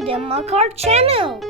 to the Maak channel.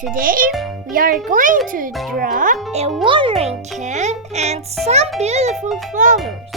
Today we are going to draw a watering can and some beautiful flowers.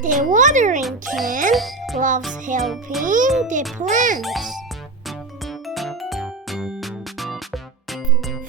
The watering can loves helping the plants.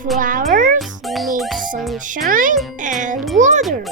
Flowers need sunshine and water.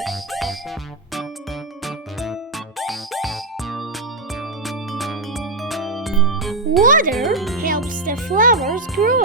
Water helps the flowers grow.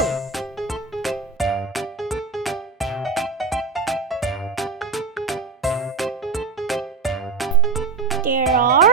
There are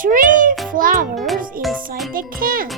3 flowers inside the can.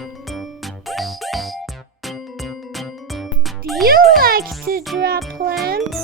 Do you like to draw plants?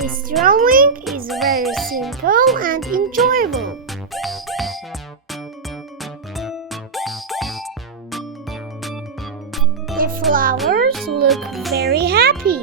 This drawing is very simple and enjoyable. The flowers look very happy.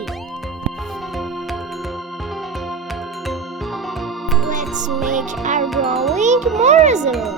Let's make our drawing more reasonable.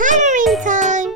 Coloring time!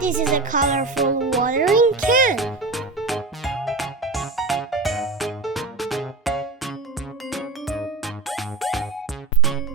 This is a colorful watering can.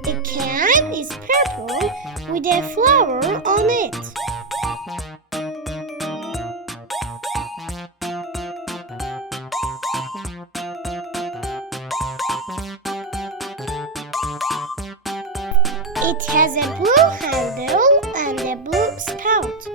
The can is purple with a flower on it. It has a blue handle and a blue spout.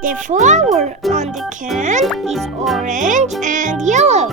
The flower on the can is orange and yellow.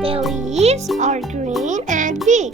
The leaves are green and big.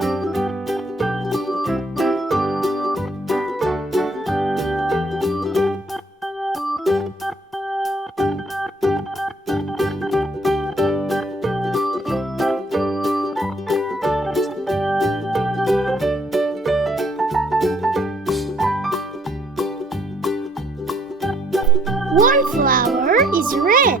One flower is red.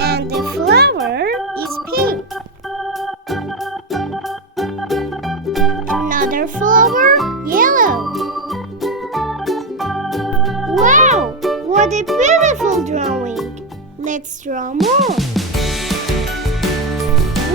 And the flower is pink. Another flower, yellow. Wow, what a beautiful drawing! Let's draw more.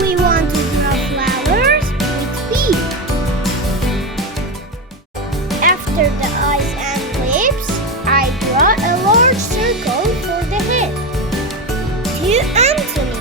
We want to draw flowers with bees. After the eyes and lips, I draw a large circle for the head. To Anthony.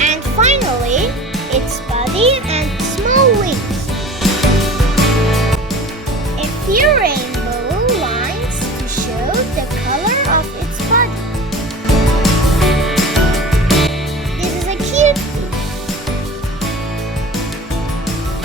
And finally, its body and small wings. A few rainbow lines to show the color of its body. This is a cute bee.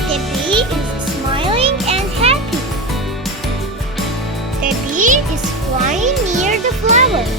The bee is smiling and happy. The bee is flying near the flowers.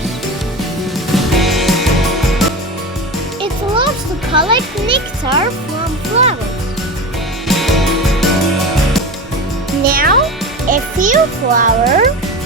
It loves to collect nectar from flowers. Now, a few flower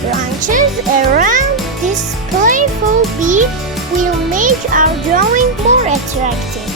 branches around this playful bee will make our drawing more attractive.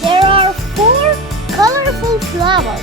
There are 4 colorful flowers.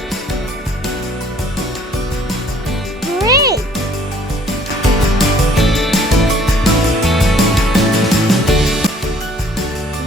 Great!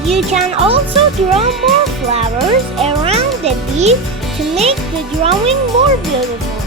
You can also draw more flowers around the bead to make the drawing more beautiful.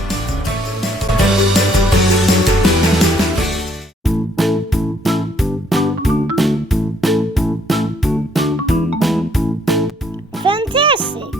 Fantastic!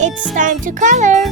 It's time to color.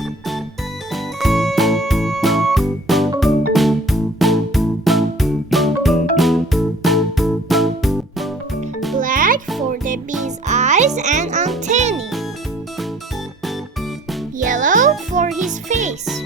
Black for the bee's eyes and antennae. Yellow for his face.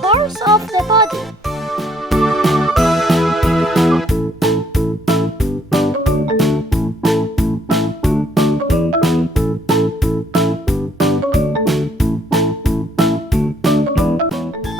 Parts of the body.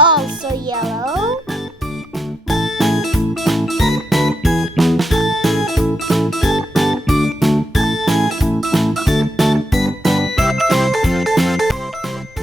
Also yellow.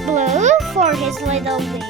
Blue for his little wings.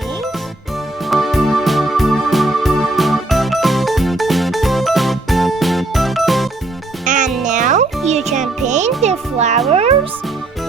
And now you can paint the flowers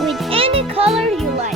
with any color you like.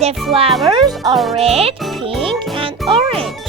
The flowers are red, pink, and orange.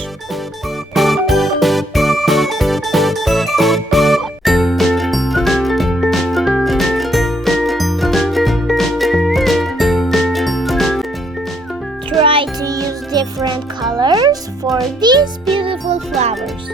Try to use different colors for these beautiful flowers.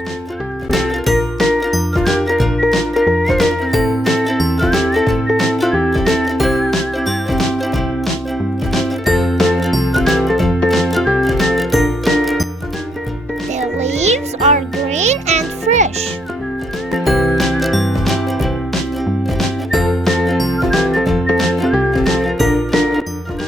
The leaves are green and fresh.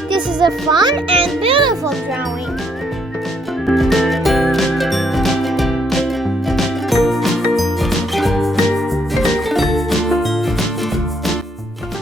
This is a fun and beautiful drawing.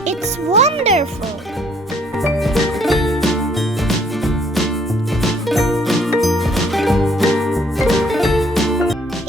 It's wonderful.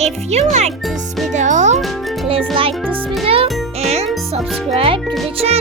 If you like this video, please like this video and subscribe to the channel.